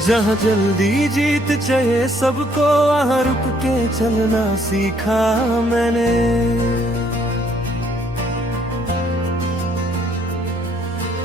जहाँ जल्दी जीत चाहिए सबको, वहाँ रुक के चलना सीखा मैंने।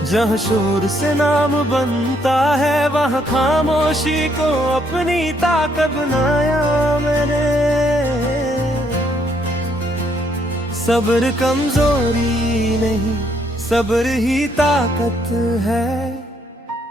जहाँ शोर से नाम बनता है, वहाँ खामोशी को अपनी ताकत बनाया मैंने। सब्र कमजोरी नहीं, सब्र ही ताकत है।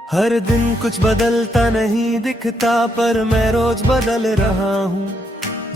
हर दिन कुछ बदलता नहीं दिखता, पर मैं रोज बदल रहा हूँ।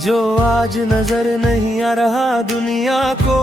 जो आज नजर नहीं आ रहा दुनिया को,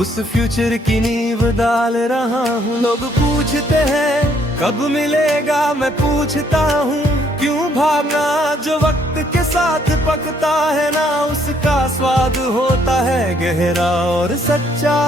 उस फ्यूचर की नींव डाल रहा हूँ। लोग पूछते हैं कब मिलेगा, मैं पूछता हूँ क्यों भागना। जो वक्त के साथ पकता है ना, उसका स्वाद होता है गहरा और सच्चा।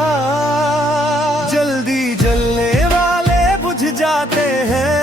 जल्दी जलने वाले बुझ जाते हैं,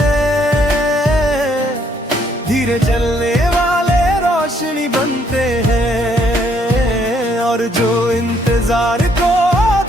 धीरे चलने वाले रोशनी बनते हैं। और जो इंतजार को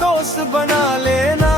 दोस्त बना लेना,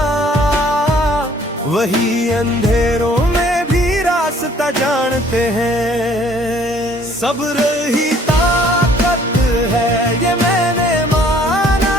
वही अंधेरों में भी रास्ता जानते हैं। सब्र ही ताकत है ये मैंने माना,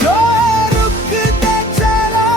जो रुकते चला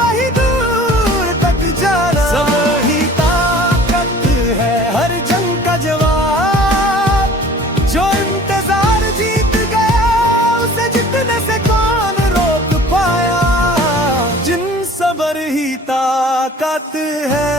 वही दूर तक जाना। सब्र ही ताकत है हर जंग का जवाब, जो इंतजार जीत गया उसे जितने से कौन रोक पाया। जिन सब्र ही ताकत है।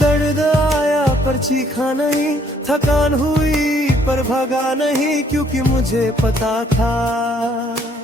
दर्द आया पर चीखा नहीं, थकान हुई पर भागा नहीं, क्योंकि मुझे पता था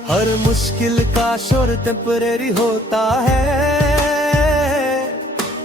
हर मुश्किल का शोर टेम्परेरी होता है,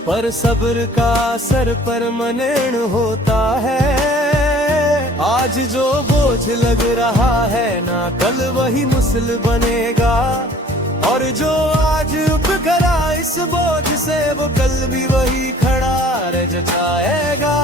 पर सब्र का असर परमानेंट होता है। आज जो बोझ लग रहा है ना, कल वही मुसल बनेगा। और जो आज उठ खड़ा इस बोझ से, वो कल भी वही खड़ा रह जाएगा।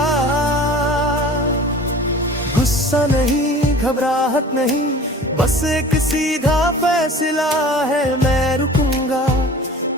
गुस्सा नहीं, घबराहट नहीं, बस एक सीधा फैसला है। मैं रुकूंगा,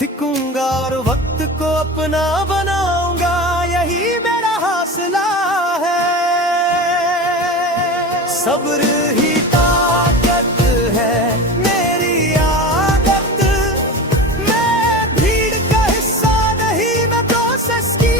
टिकूंगा और वक्त को अपना बनाऊंगा, यही मेरा हौसला है। सब्र ही ताकत है मेरी आदत, मैं भीड़ का हिस्सा नहीं, मैं प्रोसेस की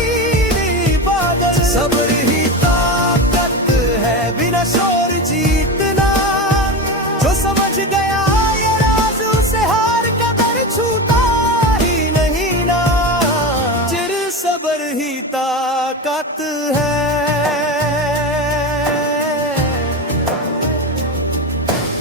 इबादत। सब्र ही ताकत है बिना शोर जीतना, जो समझ गया ये राज उसे हार का दर छूता ही नहीं ना। चिर सब्र ही ताकत है।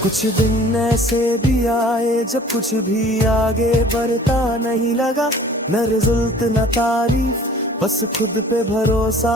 कुछ दिन ऐसे भी आए जब कुछ भी आगे बढ़ता नहीं लगा, न रिजल्ट न तारीफ, बस खुद पे भरोसा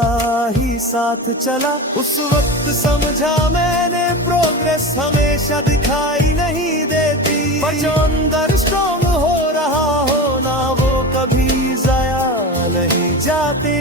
ही साथ चला। उस वक्त समझा मैंने प्रोग्रेस हमेशा दिखाई नहीं देती, पर जो अंदर स्ट्रॉन्ग हो रहा हो ना, वो कभी जाया नहीं जाते।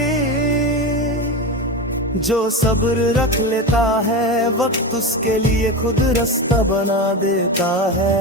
जो सब्र रख लेता है, वक्त उसके लिए खुद रास्ता बना देता है।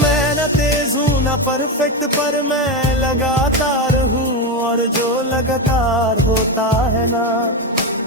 मैं न तेज हूँ न परफेक्ट, पर मैं लगातार हूँ। और जो लगातार होता है ना,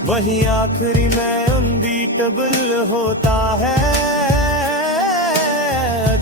वही आखिरी में अनबीटेबल होता है।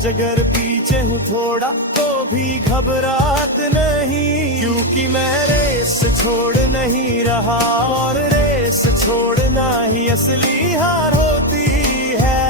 अगर पीछे हूँ थोड़ा तो भी घबराहट नहीं, क्योंकि मैं रेस छोड़ नहीं रहा, और रेस छोड़ना ही असली हार होती है।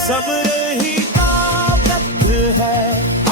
सब्र ही ताकत है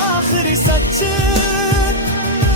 आखिरी सच,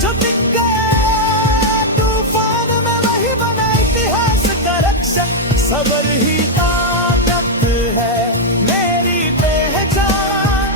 जो टिक गया तूफान में वही बना इतिहास का रक्षक। सब्र ही ताकत है मेरी पहचान,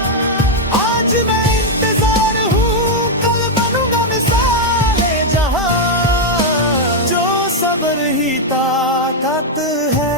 आज मैं इंतजार हूँ, कल बनूंगा मिसाले जहां। जो सब्र ही ताकत है,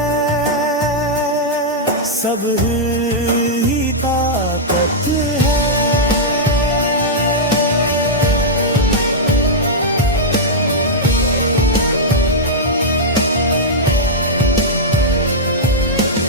सब्र ही ताकत है।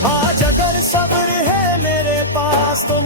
हाँ जगह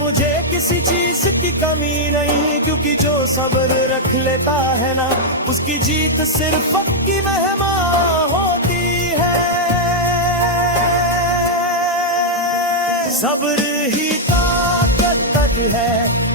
मुझे किसी चीज की कमी नहीं, क्योंकि जो सब्र रख लेता है ना, उसकी जीत सिर्फ पक्की मेहमा होती है। सब्र ही ताकत है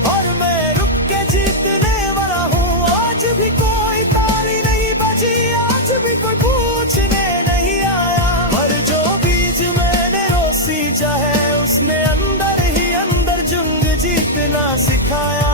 और मैं रुक के जीतने वाला हूँ। आज भी कोई ताली नहीं बजी, आज भी कोई पूछने नहीं आया, पर जो बीज मैंने रोसी चाहे उसने अंदर ही अंदर जंग जीतना सिखाया।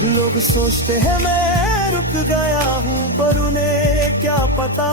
लोग सोचते हैं मैं रुक गया हूँ, पर उन्हें क्या पता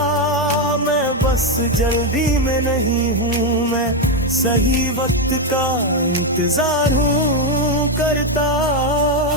मैं बस जल्दी में नहीं हूँ। मैं सही वक्त का इंतजार हूँ करता।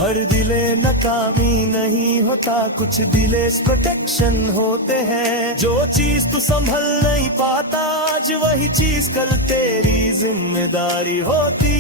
हर दिले नकामी नहीं होता, कुछ दिले प्रोटेक्शन होते हैं। जो चीज तू संभल नहीं पाता, आज वही चीज कल तेरी जिम्मेदारी होती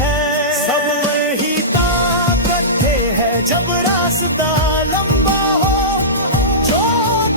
है। सब वही ताकत है जब रास्ता लंबा हो, जो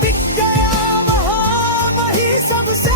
दिख गया वहाँ वही सबसे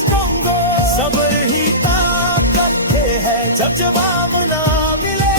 स्ट्रॉन्ग हो। सब्र ही ताकत है जब जवाब ना मिले,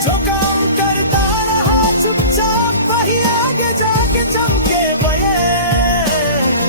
जो काम करता रहा चुपचाप वही आगे जाके चमके बये।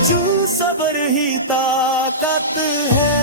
जो सब्र ही ताकत है।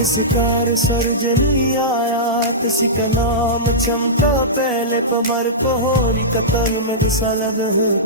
इस कार सर्जन आया, किसी का नाम चमका पहले पमर पोहरी कतर में दुसलग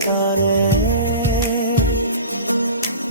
तारे।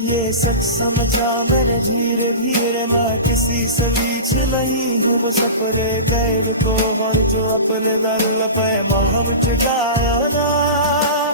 ये सच समझा मैंने धीरे धीरे, मैं किसी से बीच नहीं हूँ। वो सपने गैर को और जो अपने दर पे महब चुकाया ना,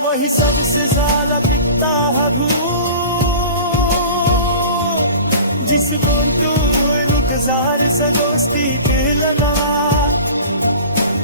वही सबसे ज्यादा पिता है भूल। जिसको तू रुखसार से दोस्ती के लगा,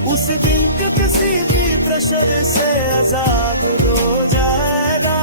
उस दिन किसी भी प्रेशर से आजाद हो जाएगा।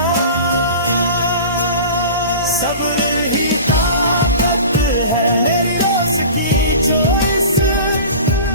सब्र ही ताकत है मेरी रोज की चॉइस।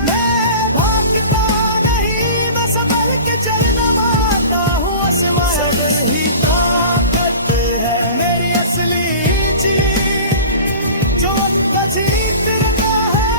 मैं भागता नहीं, मैं संभल के चलना मानता हूँ आसमान। सब्र ही ताकत है मेरी असली चीज, जो अपना जीत रखा है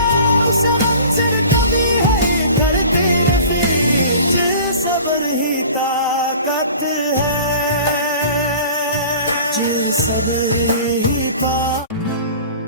उसे मंजिल कभी है करते रफीक। सब्र ही ताकत है, सब्र ही पा।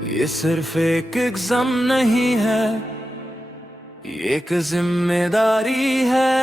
ये सिर्फ एक एग्जाम नहीं है, ये एक जिम्मेदारी है।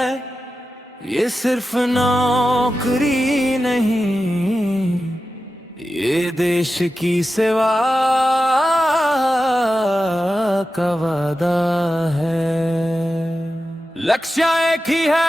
ये सिर्फ नौकरी नहीं, ये देश की सेवा का वादा है। लक्ष्य एक ही है।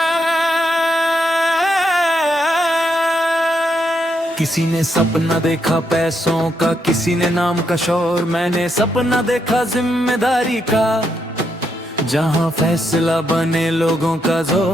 किसी ने सपना देखा पैसों का, किसी ने नाम का शोर, मैंने सपना देखा जिम्मेदारी का, जहां फैसला बने लोगों का जोर।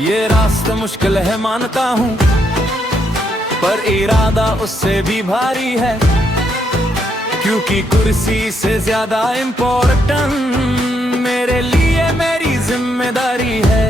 ये रास्ता मुश्किल है मानता हूं, पर इरादा उससे भी भारी है, क्योंकि कुर्सी से ज्यादा इम्पोर्टेंट मेरे लिए मेरी जिम्मेदारी है।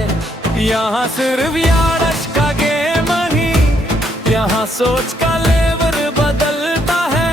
यहाँ सिर्फ यार्डश का गेम नहीं, यहाँ सोच का लेवल बदलता है।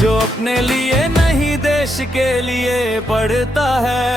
जो अपने लिए नहीं देश के लिए पढ़ता है,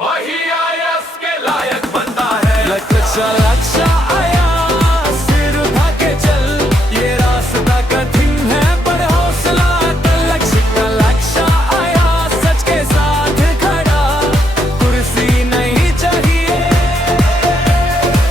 वही आईएएस के लायक बनता है। लक्ष्य आया सिर उठा के चल, ये रास्ता कठिन है पर हौसला कर। लक्ष्य आया सच के साथ खड़ा, कुर्सी नहीं चाहिए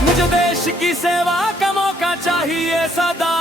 मुझे, देश की सेवा का मौका चाहिए सदा।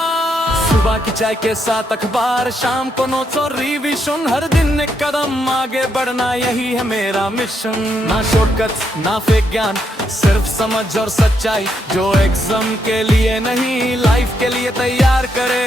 सुबह की चाय के साथ अखबार, शाम को नोट्स और रिवीजन, हर दिन एक कदम आगे बढ़ना यही है मेरा मिशन। ना शॉर्टकट्स ना फेक ज्ञान, सिर्फ समझ और सच्चाई, जो एग्जाम के लिए नहीं लाइफ के लिए तैयार करे,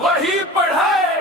वही पढ़ाए।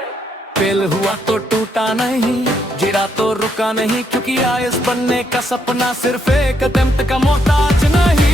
फेल हुआ तो टूटा नहीं, गिरा तो रुका नहीं, क्योंकि आईएएस बनने का सपना सिर्फ एक अटेम्प्ट का मोहताज नहीं।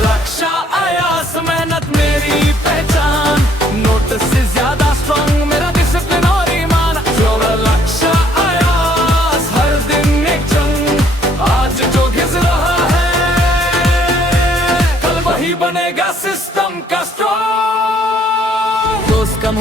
लक्ष्य आयास मेहनत मेरी पहचान, नोट से ज्यादा स्ट्रॉन्ग मेरा डिसिप्लिन और ईमान। जो लक्ष्य आया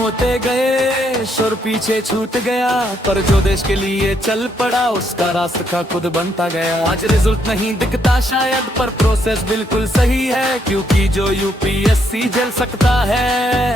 होते गए, शोर पीछे छूट गया, पर जो देश के लिए चल पड़ा उसका रास्ता खुद बनता गया। आज रिजल्ट नहीं दिखता शायद, पर प्रोसेस बिल्कुल सही है, क्योंकि जो यूपीएससी झेल सकता है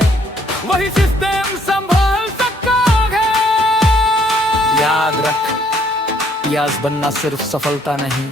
वही सिस्टम संभाल सकता है। याद रख, याज बनना सिर्फ सफलता नहीं,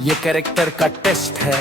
ये कैरेक्टर का टेस्ट है,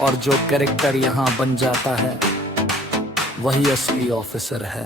और जो कैरेक्टर यहाँ बन जाता है वही असली ऑफिसर है।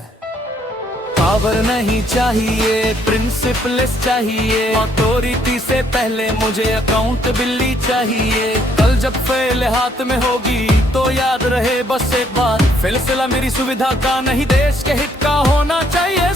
पावर नहीं चाहिए, प्रिंसिपल्स चाहिए, अथॉरिटी से पहले मुझे अकाउंटेबिलिटी चाहिए। कल जब फेल हाथ में होगी तो याद रहे बस एक बात, फैसला मेरी सुविधा का नहीं, देश के हित का होना चाहिए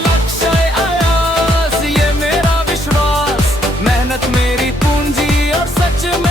लक्ष्य ये मेरा विश्वास, मेहनत मेरी पूंजी और सच में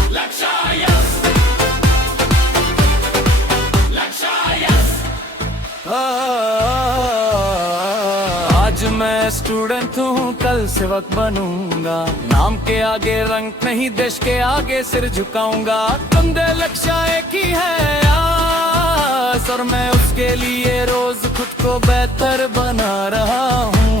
मैं स्टूडेंट हूँ, कल सेवक बनूंगा, नाम के आगे रंग नहीं, देश के आगे सिर झुकाऊंगा। तुमने लक्ष्य एक ही है आस, और मैं उसके लिए रोज खुद को बेहतर बना रहा हूँ।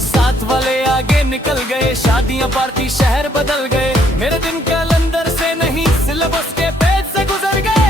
साथ वाले आगे निकल गए, शादियां पार्टी शहर बदल गए, मेरे दिन कैलेंडर से नहीं सिलेबस के पेज से गुजर गए।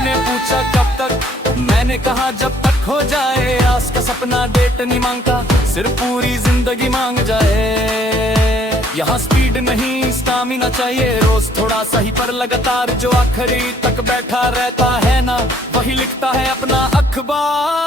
ने पूछा कब तक, मैंने कहा जब तक हो जाए, आस का सपना डेट नहीं मांगता, सिर्फ पूरी जिंदगी मांग जाए। यहाँ स्पीड नहीं स्टामिना चाहिए, रोज थोड़ा सही पर लगातार, जो आखिरी तक बैठा रहता है ना वही लिखता है अपना अखबार।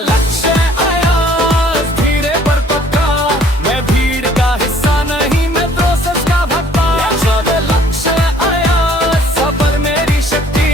लक्ष्य आया धीरे पर पक्का, मैं भीड़ का हिस्सा नहीं, मैं प्रोसेस का भक्ता। लक्ष्य आया सफल मेरी शक्ति,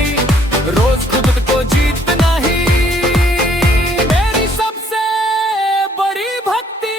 रोज खुद को जीतना ही मेरी सबसे बड़ी भक्ति।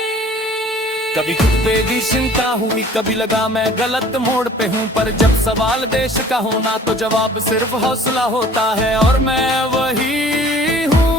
कभी खुद पे भी चिंता हुई, कभी लगा मैं गलत मोड़ पे हूँ, पर जब सवाल देश का होना तो जवाब सिर्फ हौसला होता है, और मैं वही हूँ।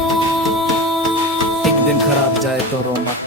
एक दिन खराब जाए तो रो मत,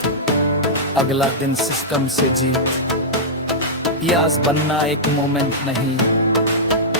अगला दिन सिस्टम से जीत। यास बनना एक मोमेंट नहीं,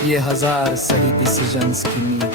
ये 1000 सही डिसीजंस की नींद।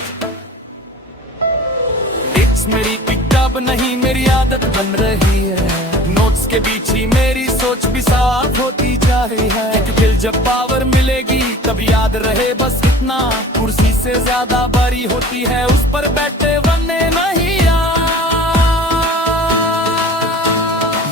टिप्स मेरी किताब नहीं, मेरी आदत बन रही है, नोट्स के बीच ही मेरी सोच भी साफ होती जा रही है। क्योंकि जब पावर मिलेगी तब याद रहे बस इतना, कुर्सी से ज्यादा भारी होती है उस पर बैठे बनने नहीं।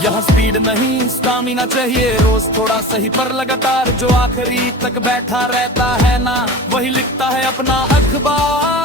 यहाँ स्पीड नहीं स्टामिना चाहिए, रोज थोड़ा सही पर लगातार, जो आखिरी तक बैठा रहता है ना वही लिखता है अपना अखबार।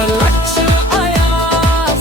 लक्ष्य आया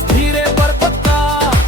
धीरे पर पक्का,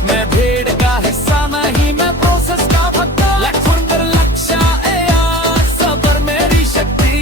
मैं भीड़ का हिस्सा नहीं, मैं प्रोसेस का भक्ता। लक्ष्य आया सबर मेरी शक्ति,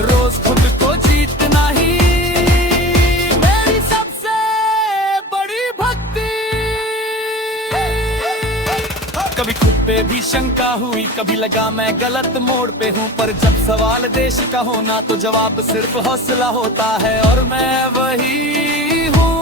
रोज खुद को जीतना ही मेरी सबसे बड़ी भक्ति। कभी खुद पे भी शंका हुई, कभी लगा मैं गलत मोड़ पे हूँ, पर जब सवाल देश का होना तो जवाब सिर्फ हौसला होता है, और मैं वही हूँ।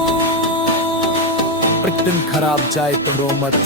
एक दिन खराब जाए तो रो मत,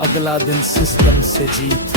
अगला दिन सिस्टम से जीत।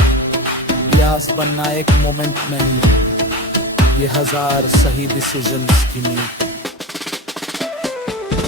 यास बनना एक मोमेंट नहीं, ये 1000 सही डिसीजंस की नींद।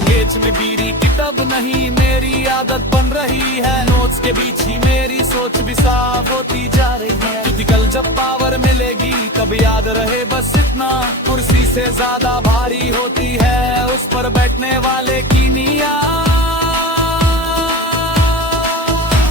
पेज में बीरी किताब नहीं, मेरी आदत बन रही है, नोट्स के बीच ही मेरी सोच भी साफ होती जा रही है। क्योंकि कल जब पावर मिलेगी तब याद रहे बस इतना, कुर्सी से ज्यादा भारी होती है उस पर बैठने वाले की नियत।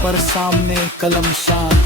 पर सामने कलम शांत,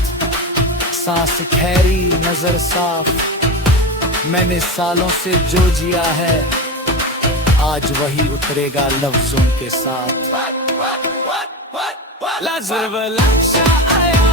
सांस खैरी, नजर साफ, मैंने सालों से जो जिया है आज वही उतरेगा लफ्जों के साथ। लक्ष्य आया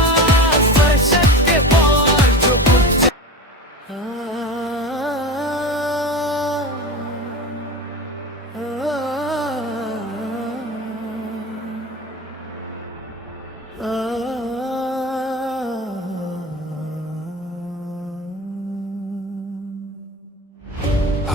फर्शत के पार, जो कुछ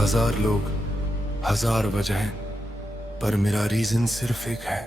हजार लोग, हजार वजहें, पर मेरा रीजन सिर्फ एक है।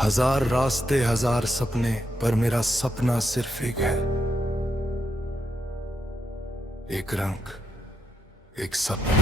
हजार रास्ते, हजार सपने, पर मेरा सपना सिर्फ एक है। एक रंग, एक सपना।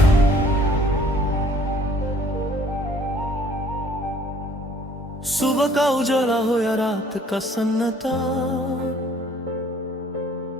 सुबह का उजाला हो या रात का सन्नाटा,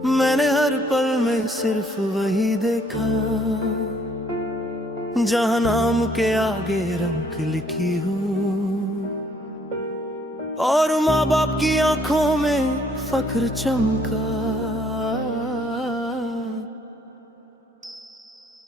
मैंने हर पल में सिर्फ वही देखा। जहां नाम के आगे रंग लिखी हो और माँ बाप की आंखों में फख्र चमका।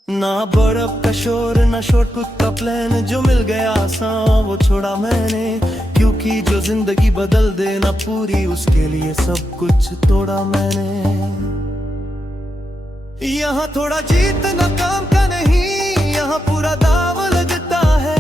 ना बर्फ का शोर, ना शॉर्टकट का प्लान, जो मिल गया आसान वो छोड़ा मैंने। क्योंकि जो जिंदगी बदल देना पूरी, उसके लिए सब कुछ तोड़ा मैंने। यहाँ थोड़ा जीतना काम का नहीं, यहाँ पूरा दाव लगता है।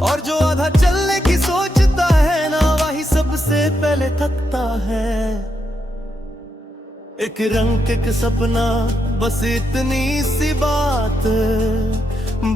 और जो आधा चलने की सोचता है ना, वही सबसे पहले थकता है। एक रंग, एक सपना, बस इतनी सी बात।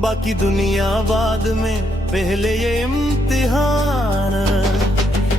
बाकी दुनिया बाद में, पहले ये इम्तिहान।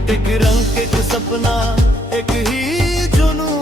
एक रंग, एक सपना, एक ही जुनून।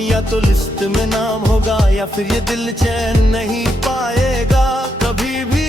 या तो लिस्ट में नाम होगा, या फिर ये दिल चैन नहीं पाएगा कभी भी।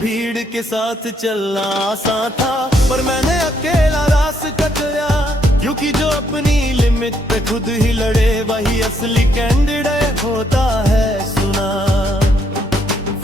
भीड़ के साथ चलना आसान था, पर मैंने अकेला रास्ता चला। क्योंकि जो अपनी लिमिट पे खुद ही लड़े, वही असली कैंडिडेट होता है। सुना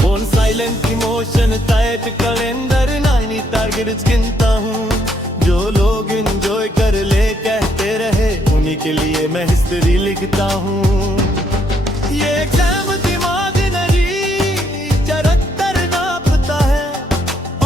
phone silent, emotion tight, calendar 90 targets गिनता हूँ। जो लोग एंजॉय कर ले कहते रहे, उन्हीं के लिए मैं हिस्ट्री लिखता हूँ। ये एग्जाम दिमाग नहीं, चरत्तर नापता है।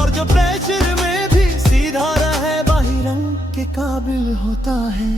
और जो प्रेशर में भी सीधा रहे, वही रंग के काबिल होता है।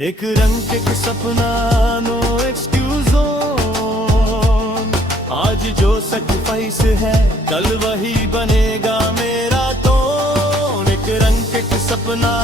एक रंग, एक सपना, नो एक्सक्यूज। आज जो सैक्रिफाइस है, कल वही बनेगा मेरा टोन। एक रंग, एक सपना,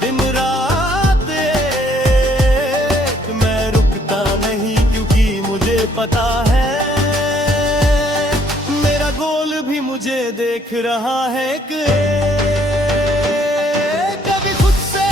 दिन रात एक। मैं रुकता नहीं, क्योंकि मुझे पता है मेरा गोल भी मुझे देख रहा है। कभी खुद से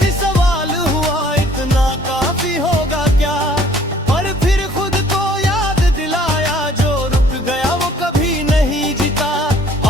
भी सवाल हुआ, इतना काफी होगा क्या? और फिर खुद को याद दिलाया, जो रुक गया वो कभी नहीं जीता।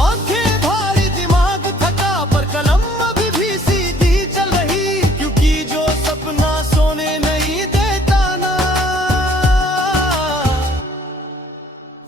आंखें भारी, दिमाग थका, पर कलम अभी भी सीधी चल रही। क्योंकि जो सपना सोने नहीं देता ना,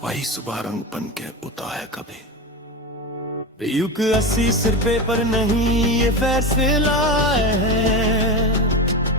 वही सुबह रंग बन के उता है कभी। युग 80 सिर पेपर नहीं, ये फैसला है।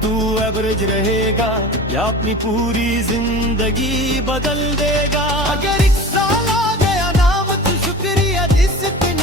तू एवरेज रहेगा या अपनी पूरी जिंदगी बदल देगा। अगर एक साल आ गया नाम, तो शुक्रिया डिसिप्लिन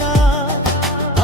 का।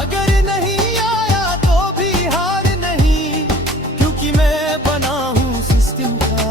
अगर नहीं आया तो भी हार नहीं, क्योंकि मैं बना हूँ सिस्टम का।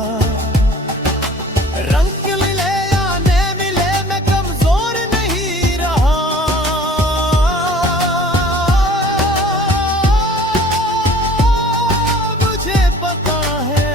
रंग मिले या न मिले, मैं कमजोर नहीं रहा। मुझे पता है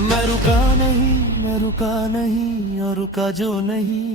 मैं रुका नहीं, मैं रुका नहीं, और रुका जो नहीं,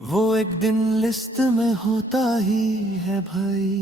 वो एक दिन लिस्ट में होता ही है भाई।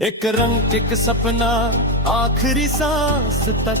एक रंग, एक सपना, आखिरी सांस तक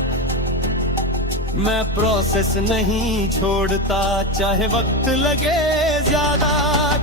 मैं प्रोसेस नहीं छोड़ता। चाहे वक्त लगे ज्यादा,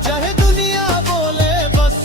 चाहे दुनिया बोले बस।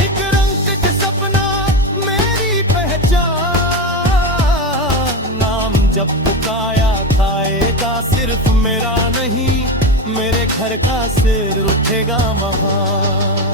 एक रंग, एक सपना, मेरी पहचान। नाम जब पुकाया था, एगा सिर्फ मेरा नहीं, मेरे घर का सिर उठेगा महान।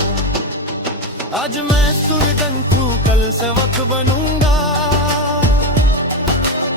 आज मैं स्टूडेंट हूँ, कल से वक्त बनूंगा।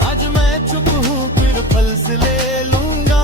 आज मैं चुप हूँ, फिर फल से ले लूंगा।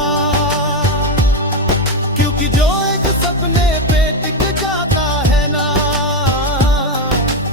क्योंकि जो एक सपने पे टिक जाता है ना,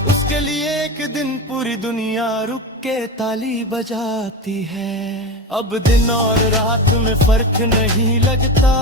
उसके लिए एक दिन पूरी दुनिया रुक के ताली बजाती है। अब दिन और रात में फर्क नहीं लगता,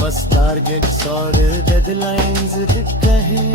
बस टारगेट्स और डेडलाइंस दिखते हैं।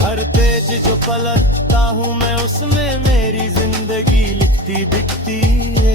हर हर पेज जो पलटता हूँ मैं उसमें मेरी जिंदगी लिखती दिखती है।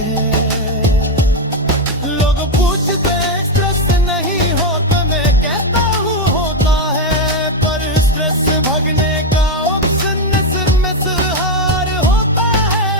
लोग पूछते हैं स्ट्रेस नहीं होता, मैं कहता हूँ होता है, पर स्ट्रेस भगने का ऑप्शन सिर में सुरहार होता है।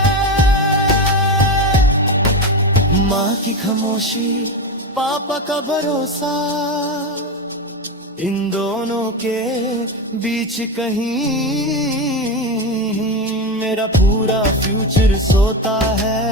माँ की खामोशी, पापा का भरोसा, इन दोनों के बीच कहीं मेरा पूरा फ्यूचर सोता है।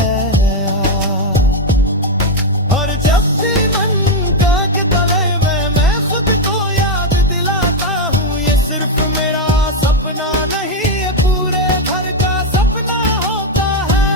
और जब भी मन का के तले में मैं खुद को याद दिलाता हूँ, ये सिर्फ मेरा सपना नहीं, ये पूरे घर का सपना होता है।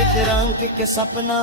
एक रंग के सपना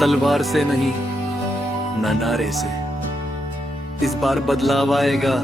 तलवार से नहीं न नारे से, इस बार बदलाव आएगा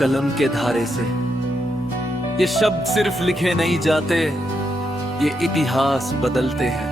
कलम के धारे से। ये शब्द सिर्फ लिखे नहीं जाते, ये इतिहास बदलते हैं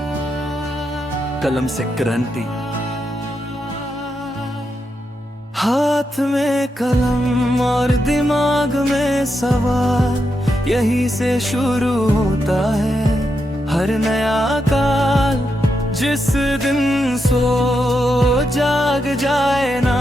कलम से क्रांति। हाथ में कलम और दिमाग में सवाल, यही से शुरू होता है हर नया काल। जिस दिन सो जाग जाए ना,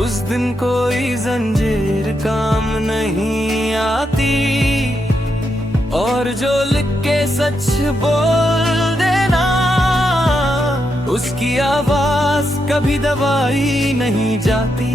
उस दिन कोई जंजीर काम नहीं आती। और जो लिख के सच बोल देना, उसकी आवाज कभी दबाई नहीं जाती।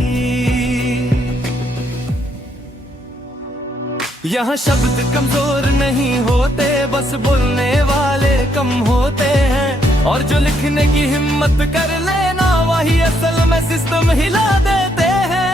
यहाँ शब्द कमजोर नहीं होते, बस बोलने वाले कम होते हैं। और जो लिखने की हिम्मत कर लेना, वही असल में सिस्टम हिला देते हैं।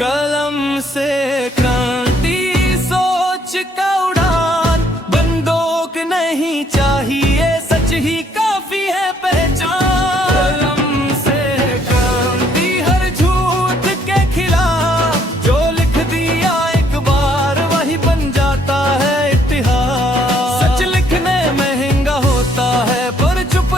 कलम से क्रांति, सोच का उड़ान, बंदूक नहीं चाहिए, सच ही काफी है पहचान। कलम से क्रांति, हर झूठ के खिलाफ जो लिख दिया एक बार, वही बन जाता है इतिहास। सच लिखने महंगा होता है, पर चुप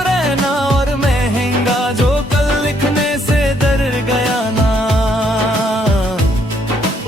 रहना और महंगा। जो कल लिखने से डर गया ना,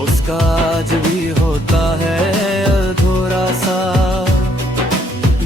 उसका आज भी होता है अधूरा सा।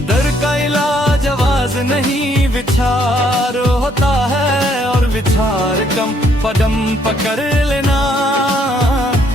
डर का इलाज आवाज नहीं, विचार होता है। और विचार कम कदम पकड़ लेना,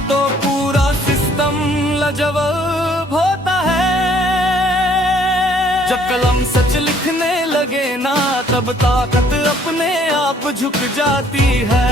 तो पूरा सिस्टम लाजवाब होता है। जब कलम सच लिखने लगे ना, तब ताकत अपने आप झुक जाती है।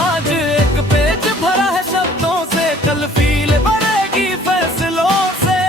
आज एक पेज भरा है शब्दों से, कल फील भरेगी फैसलों से।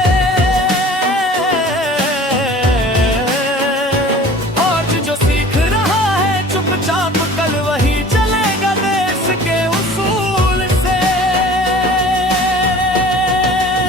आज जो सीख रहा है चुपचाप, कल वही चलेगा देश के उसूल से।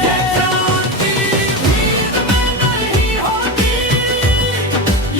ये क्रांति भीड़ में नहीं होती,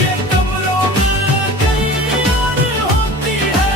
ये कमरों में कहीं और होती है।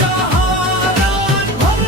जहाँ रात भर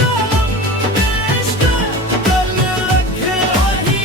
कलम पेश कर, कल रखे वही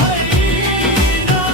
है ना।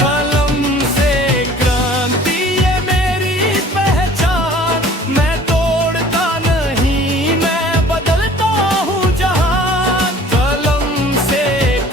कलम से क्रांति, ये मेरी पहचान। मैं तोड़ता नहीं, मैं बदलता हूँ जहान। कलम से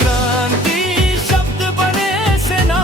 क्रांति, शब्द बने से ना,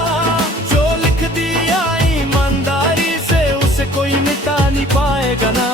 जो लिख दिया ईमानदारी से, उसे कोई मिटा नहीं पाएगा ना।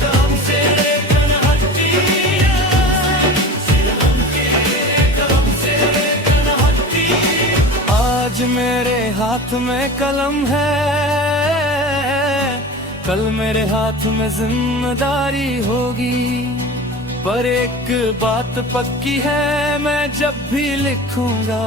कलम से कलहट्टी है, कलम से कलहट्टी। आज मेरे हाथ में कलम है, कल मेरे हाथ में जिम्मेदारी होगी। पर एक बात पक्की है, मैं जब भी लिखूंगा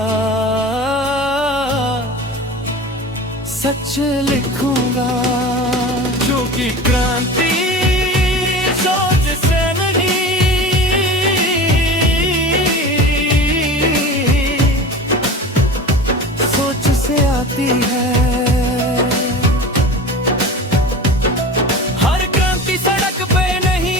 सच लिखूंगा। क्योंकि क्रांति सोच से नहीं,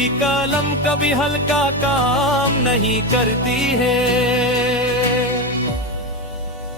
क्योंकि कलम कभी हल्का काम नहीं करती है।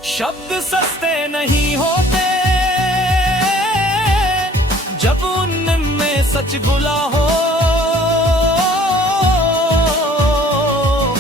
शब्द सस्ते नहीं होते जब उनमें सच घुला हो,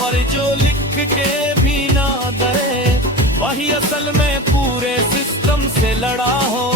और जो लिख के भी ना डरे वही असल में पूरे सिस्टम से लड़ा हो।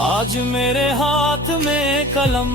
आज मेरे हाथ में कलम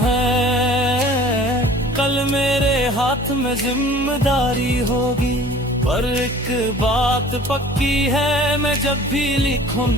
है, कल मेरे हाथ में जिम्मेदारी होगी। पर एक बात पक्की है, मैं जब भी लिखूं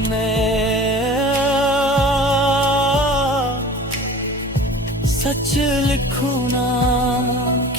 सच लिखूं ना,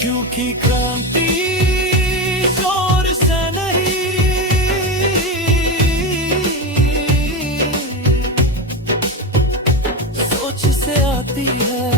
क्योंकि क्रांति शोर से नहीं से आती है।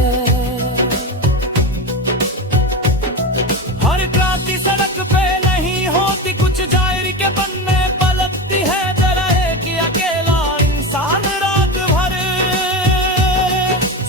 हर क्रांति सड़क पे नहीं होती, कुछ जाहिर के बनने पलटती है। जरा एक अकेला इंसान रात भर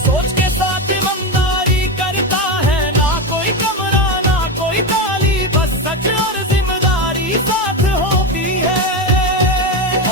सोच के साथ ईमानदारी करता है। ना कोई कमरा ना कोई ताली, बस सच और जिम्मेदारी साथ होती है।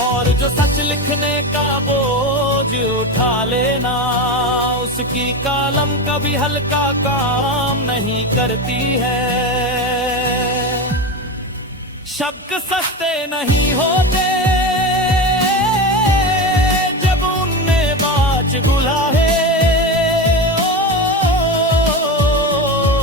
और जो सच लिखने का बोझ उठा लेना, उसकी कलम कभी हल्का काम नहीं करती है। शब्द सस्ते नहीं होते जब उनमें बाज गुला है,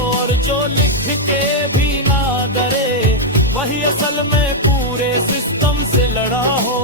और जो लिख के भी ना डरे वही असल में पूरे सिस्टम से लड़ा हो।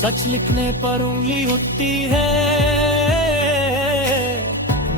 सच लिखने पर उंगली उठती है,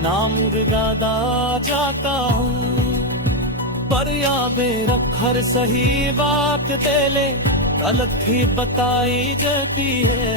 नाम गादा जाता हूँ। पर यादें रख हर सही बात तेले गलत ही बताई जाती है।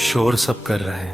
शोर सब कर रहा है,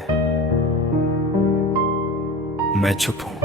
मैं चुप हूं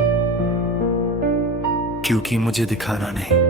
क्योंकि मुझे दिखाना नहीं,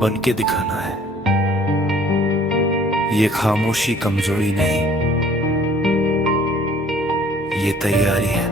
बन के दिखाना है। ये खामोशी कमजोरी नहीं, ये तैयारी है।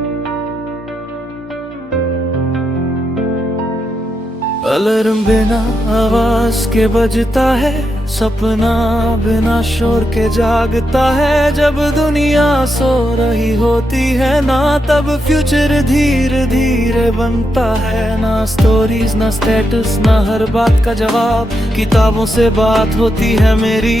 अलार्म बिना आवाज के बजता है, सपना बिना शोर के जागता है। जब दुनिया सो रही होती है ना, तब फ्यूचर धीरे धीरे बनता है। ना स्टोरीज ना स्टेटस ना हर बात का जवाब, किताबों से बात होती है मेरी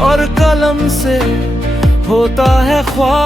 और कलम से होता है ख्वाब।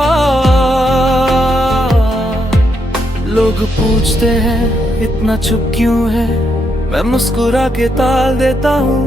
लोग पूछते हैं इतना चुप क्यों है, मैं मुस्कुरा के टाल देता हूँ।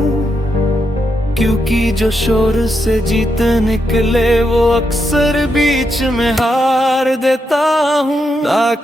क्योंकि जो शोर से जीत निकले वो अक्सर बीच में हार देता हूँ।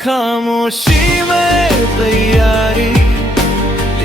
खामोशी में तैयारी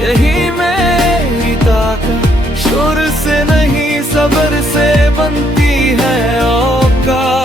यही मेरी ताकत, शोर से नहीं सब्र से बनती है औकात।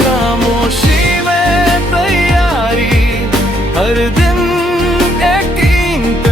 खामोशी में तैयारी हर दिन एक ईंट,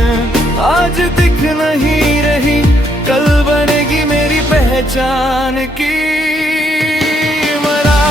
आज दिख नहीं रही कल बनेगी मेरी पहचान की इमारत।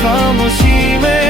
खामोशी में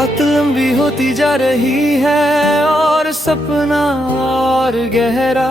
रात लंबी होती जा रही है और सपना और गहरा।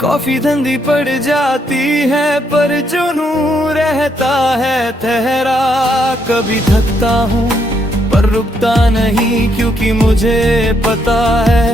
कॉफी धंधी पड़ जाती है पर जुनू रहता है ठहरा। कभी थकता हूँ पर रुकता नहीं क्योंकि मुझे पता है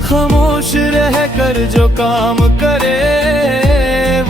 खामोश रह कर जो काम करे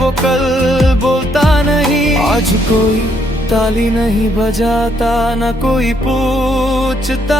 वो कल बोलता नहीं। आज कोई ताली नहीं बजाता न कोई पूछता,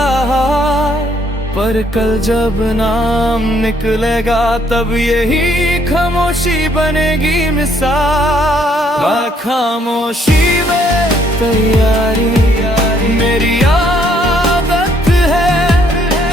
पर कल जब नाम निकलेगा तब यही खामोशी बनेगी मिसाल। खामोशी में तैयारी मेरी आदत है,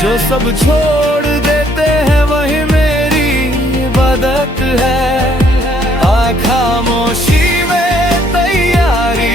जो सब छोड़ देते हैं वही मेरी इबादत है। खामोशी में तैयारी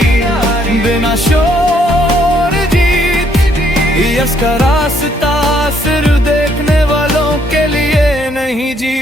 बिना शोर जीत, यश का रास्ता सिर्फ देखने वालों के लिए नहीं जी।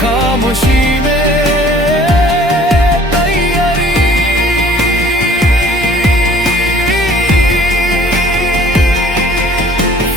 खामोशी में तैयारी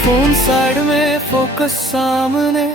फोन साइड में फोकस सामने,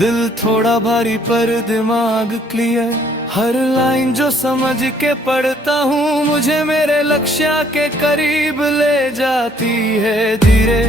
दिल थोड़ा भारी पर दिमाग क्लियर। हर लाइन जो समझ के पढ़ता हूँ मुझे मेरे लक्ष्य के करीब ले जाती है। धीरे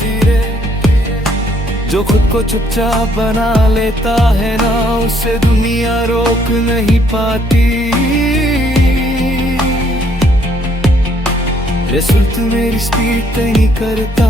धीरे जो खुद को चुपचाप बना लेता है ना, उसे दुनिया रोक नहीं पाती। रिजल्ट मेरी स्पीड तय नहीं करता,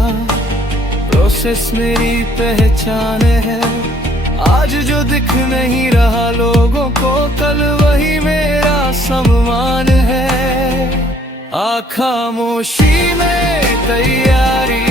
प्रोसेस मेरी पहचान है। आज जो दिख नहीं रहा लोगों को कल वही मेरा सम्मान है। खामोशी में तैयारी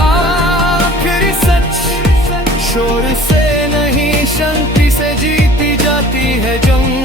आखिरी सच, शोर से नहीं शांति से जीती जाती है जंग।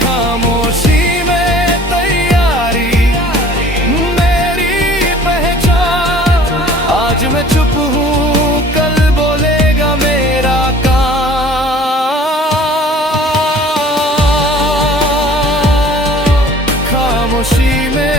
खामोशी में तैयारी मेरी पहचान, आज मैं चुप हूँ कल बोलेगा मेरा काम। खामोशी में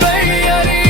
तैयारी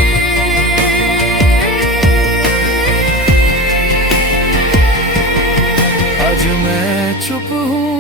आज मैं चुप हूँ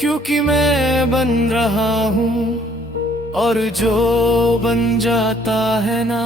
क्योंकि मैं बन रहा हूँ, और जो बन जाता है ना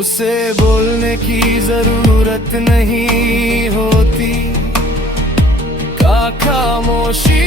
उसे बोलने की जरूरत नहीं होती। खामोशी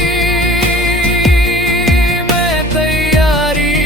में तैयारी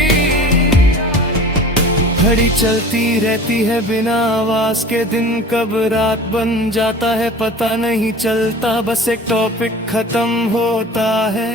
घड़ी चलती रहती है बिना आवाज के, दिन कब रात बन जाता है पता नहीं चलता। बस एक टॉपिक खत्म होता है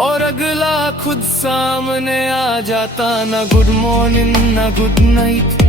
और अगला खुद सामने आ जाता। ना गुड मॉर्निंग ना गुड नाइट,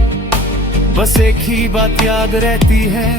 बस एक ही बात याद रहती है,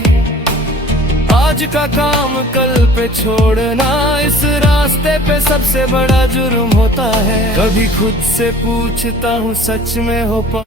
आज का काम कल पे छोड़ना। इस रास्ते पे सबसे बड़ा जुर्म होता है। कभी खुद से पूछता हूँ सच में हो पा।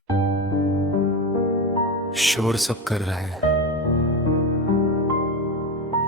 शोर सब कर रहे हैं,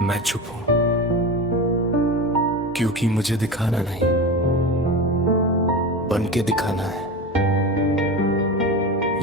मैं चुप हूं क्योंकि मुझे दिखाना नहीं, बन के दिखाना है।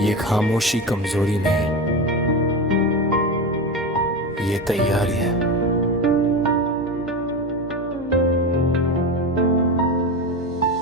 ये खामोशी कमजोरी नहीं, ये तैयारी है।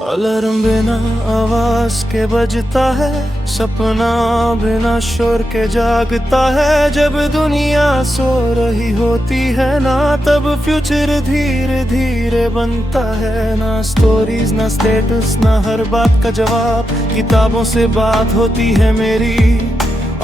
अलार्म बिना आवाज के बजता है, सपना बिना शोर के जागता है। जब दुनिया सो रही होती है ना, तब फ्यूचर धीरे धीरे बनता है। ना स्टोरीज ना स्टेटस ना हर बात का जवाब, किताबों से बात होती है मेरी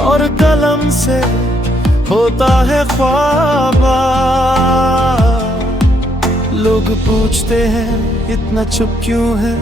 और कलम से होता है ख्वाब। लोग पूछते हैं इतना चुप क्यों है,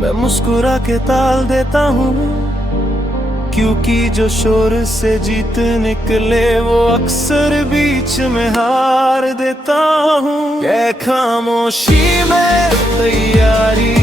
मैं मुस्कुरा के टाल देता हूँ, क्योंकि जो शोर से जीत निकले वो अक्सर बीच में हार देता हूँ। ये खामोशी में तैयारी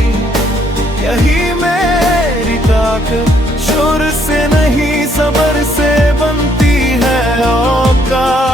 यही मेरी ताकत, शोर से नहीं सब्र से बनती है औकात।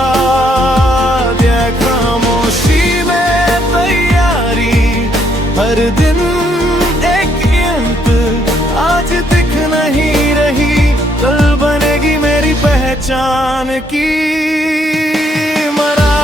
पहचान की मरा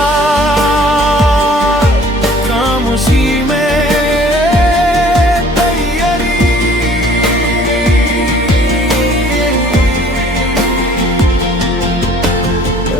खामोशी में तैयारी।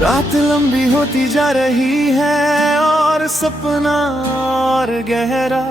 रात लंबी होती जा रही है और सपना और गहरा।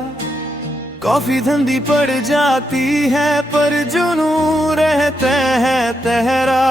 कॉफी धंधी पड़ जाती है पर जुनू रहते हैं तहरा।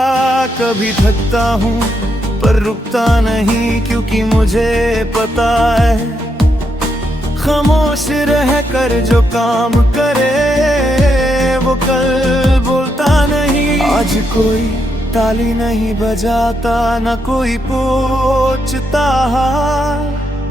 कभी थकता हूँ पर रुकता नहीं क्योंकि मुझे पता है खामोश रह कर जो काम करे वो कल बोलता नहीं। आज कोई ताली नहीं बजाता न कोई पूछता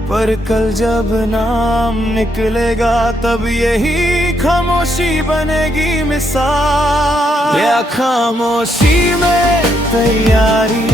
पर कल जब नाम निकलेगा तब यही खामोशी बनेगी मिसाल। या खामोशी में तैयारी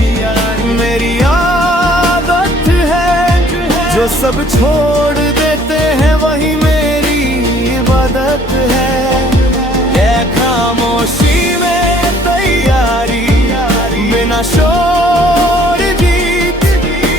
मेरी आदत है। जो सब छोड़ देते हैं वही मेरी इबादत है। या खामोशी में तैयारी बिना शोर जीत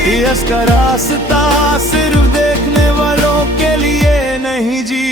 यश का रास्ता सिर्फ देखने वालों के लिए नहीं जी।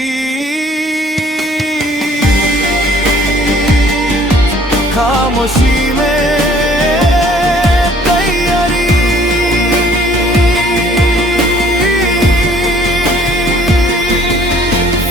खामोशी में तैयारी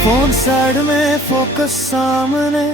फोन साइड में फोकस सामने।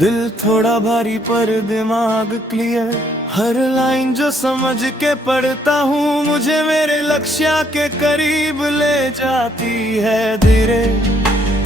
दिल थोड़ा भारी पर दिमाग क्लियर। हर लाइन जो समझ के पढ़ता हूँ मुझे मेरे लक्ष्य के करीब ले जाती है धीरे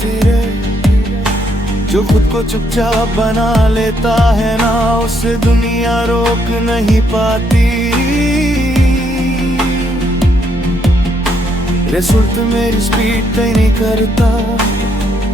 धीरे। जो खुद को चुपचाप बना लेता है ना उसे दुनिया रोक नहीं पाती। रिजल्ट मेरी स्पीड तय नहीं करता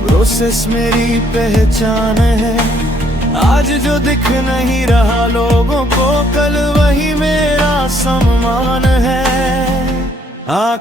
प्रोसेस मेरी पहचान है। आज जो दिख नहीं रहा लोगों को कल वही मेरा सम्मान है।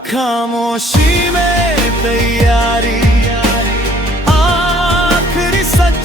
खामोशी में तैयारी आखिरी सच।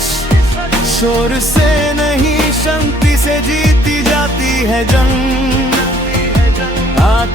शोर से नहीं शांति से जीती जाती है जंग।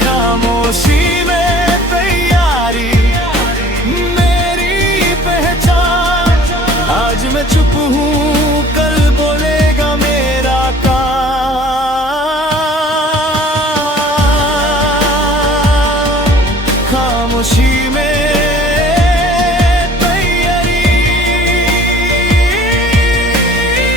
खामोशी में तैयारी मेरी पहचान। आज मैं चुप हूँ कल बोलेगा मेरा काम। खामोशी में तैयारी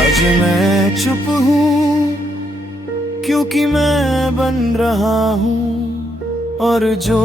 आज मैं चुप हूँ क्योंकि मैं बन रहा हूँ और जो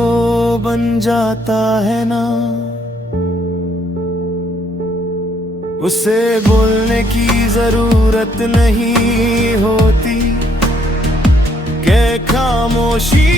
बन जाता है ना उसे बोलने की जरूरत नहीं होती। के खामोशी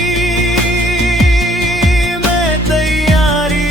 में तैयारी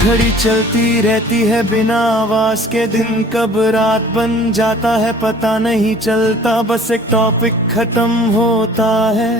घड़ी चलती रहती है बिना आवाज के। दिन कब रात बन जाता है पता नहीं चलता। बस एक टॉपिक खत्म होता है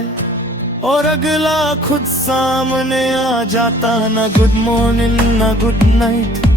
और अगला खुद सामने आ जाता। ना गुड मॉर्निंग ना गुड नाइट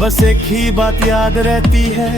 बस एक ही बात याद रहती है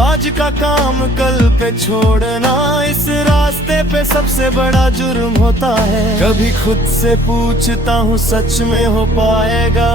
आज का काम कल पे छोड़ना। इस रास्ते पे सबसे बड़ा जुर्म होता है। कभी खुद से पूछता हूँ सच में हो पाएगा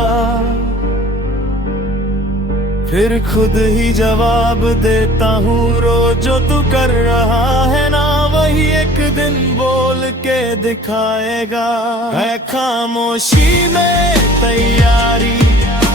फिर खुद ही जवाब देता हूँ रोज जो तू कर रहा है ना वही एक दिन बोल के दिखाएगा। है खामोशी में तैयारी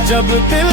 जब दिल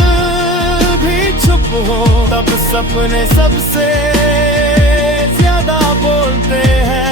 भी चुप हो तब सपने सबसे ज्यादा बोलते हैं।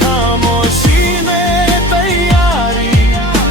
खामोशी में तैयारी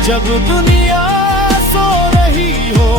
जब दुनिया सो रही हो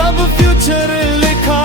तब फ्यूचर लिखा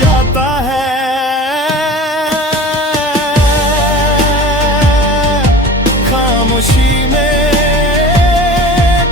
जाता है। खामोशी में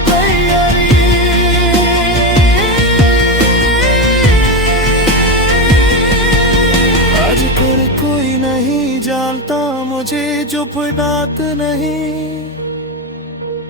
तैयारी आजकल कोई नहीं जानता मुझे चुप बात नहीं।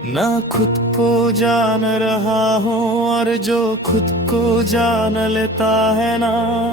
ना खुद को जान रहा हूँ और जो खुद को जान लेता है ना,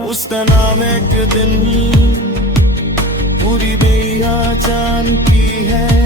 उसका नाम एक दिन पूरी बेइया जानती है।